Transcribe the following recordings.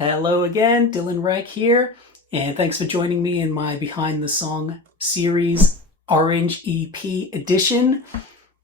Hello again, Dylan Reich here, and thanks for joining me in my Behind the Song series Orange EP edition.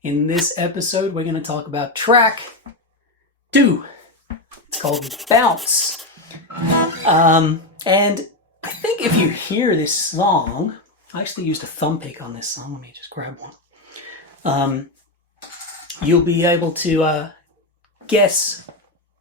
In this episode, we're going to talk about track 2. It's called Bounce. And I think if you hear this song, I actually used a thumb pick on this song. Let me just grab one. You'll be able to guess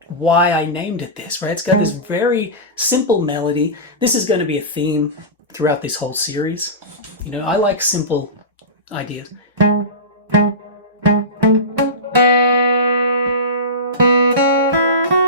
why I named it this, right? It's got this very simple melody. This is going to be a theme throughout this whole series. You know, I like simple ideas.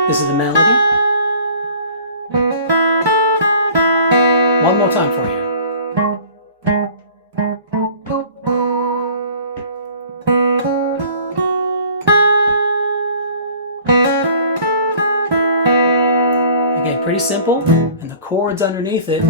This is the melody. One more time for you. Again, pretty simple, and the chords underneath it,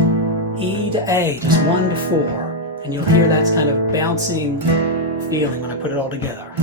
E to A, just 1 to 4, and you'll hear that's kind of bouncing feeling when I put it all together.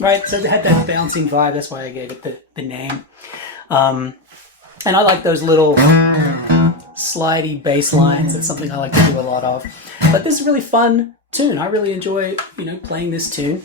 Right, so it had that bouncing vibe. That's why I gave it the name. And I like those little slidey bass lines. That's something I like to do a lot of. But this is a really fun tune. I really enjoy, playing this tune.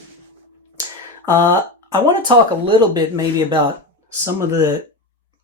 I want to talk a little bit maybe about some of the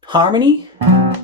harmony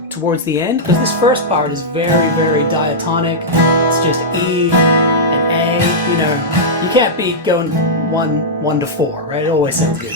towards the end, because this first part is very, very diatonic. It's just E and A. You can't be going 1 to 4, right? It always sounds good.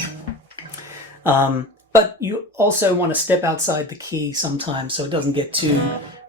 But you also want to step outside the key sometimes so it doesn't get too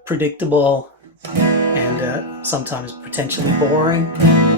predictable and sometimes potentially boring.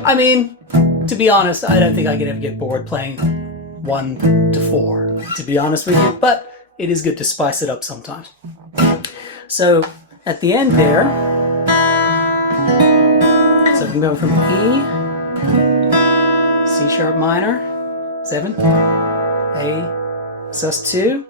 I mean, to be honest, I don't think I could ever get bored playing 1 to 4, to be honest with you, but it is good to spice it up sometimes. So at the end there, so we can go from E, C sharp minor, 7, A, sus2.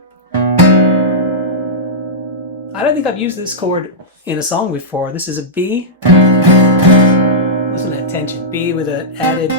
I don't think I've used this chord in a song before. This is a B. Listen to that tension. B with an added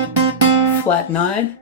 flat 9.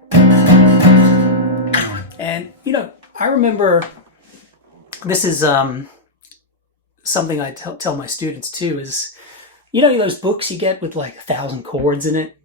And, I remember this is something I tell my students too is, those books you get with like 1,000 chords in it,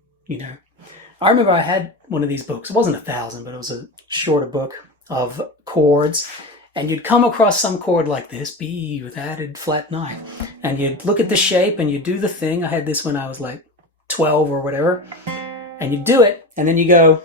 I remember I had one of these books. It wasn't 1,000, but it was a shorter book of chords. And you'd come across some chord like this, B with added flat 9. And you'd look at the shape and you'd do the thing. I had this when I was like 12 or whatever. And you do it, and then you go.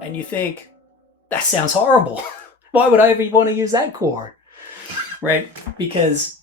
And you think, that sounds horrible. Why would I ever want to use that chord? Right? Because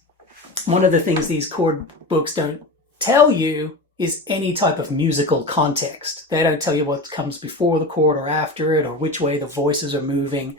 one of the things these chord books don't tell you is any type of musical context. They don't tell you what comes before the chord or after it or which way the voices are moving,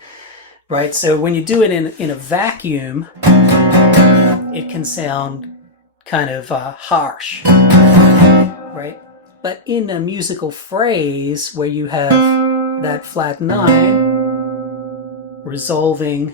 right? So when you do it in a vacuum, it can sound kind of harsh, right? But in a musical phrase where you have that flat 9 resolving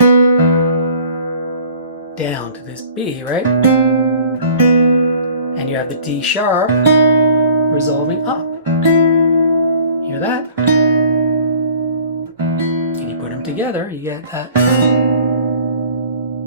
down to this B, right? And you have the D sharp resolving up. Hear that? And you put them together, you get that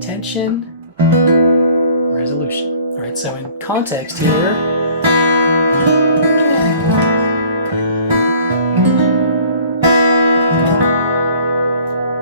tension, resolution. All right, so in context here,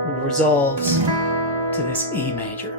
it resolves to this E major.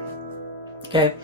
Okay?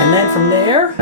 And then from there,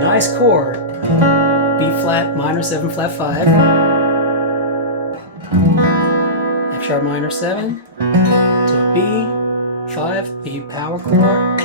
nice chord, B flat minor 7 flat 5, F sharp minor 7 to a B 5, B power chord.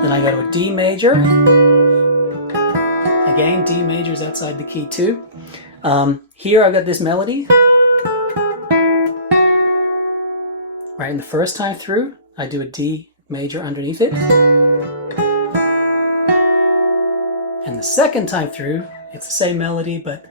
Then I go to a D major. Again, D major is outside the key too. Here I've got this melody. Right, and the first time through, I do a D major underneath it. And the second time through, it's the same melody, but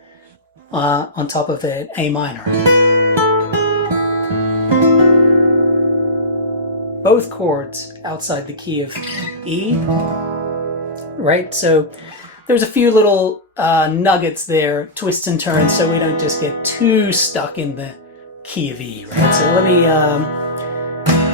on top of an A minor. Both chords outside the key of E, right? So there's a few little nuggets there, twists and turns, so we don't just get too stuck in the key of E, right? So let me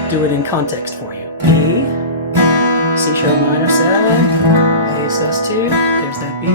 do it in context for you. E, C sharp minor 7, A sus2, there's that B,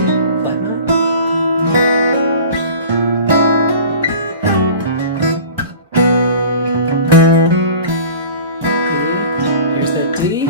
flat 9. Here's that D,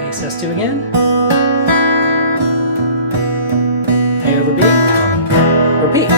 A sus2 again, A over B, repeat.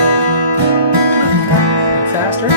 Faster.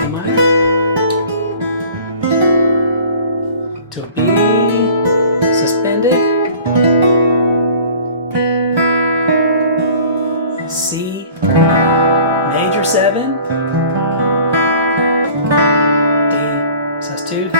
A minor to a B, suspended, C major 7, D sus2,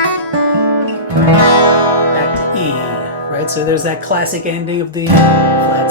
back to E, right? So there's that classic ending of the flat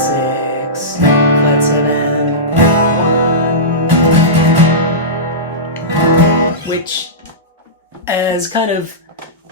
6, flat 7, 1, which, as kind of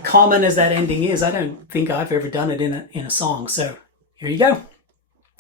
common as that ending is, I don't think I've ever done it in a song. So here you go.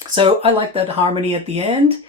So I like that harmony at the end.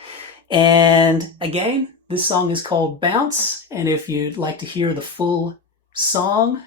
And again, this song is called Bounce. And if you'd like to hear the full song,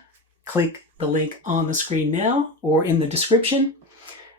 click the link on the screen now or in the description.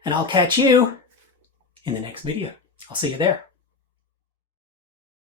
And I'll catch you in the next video. I'll see you there.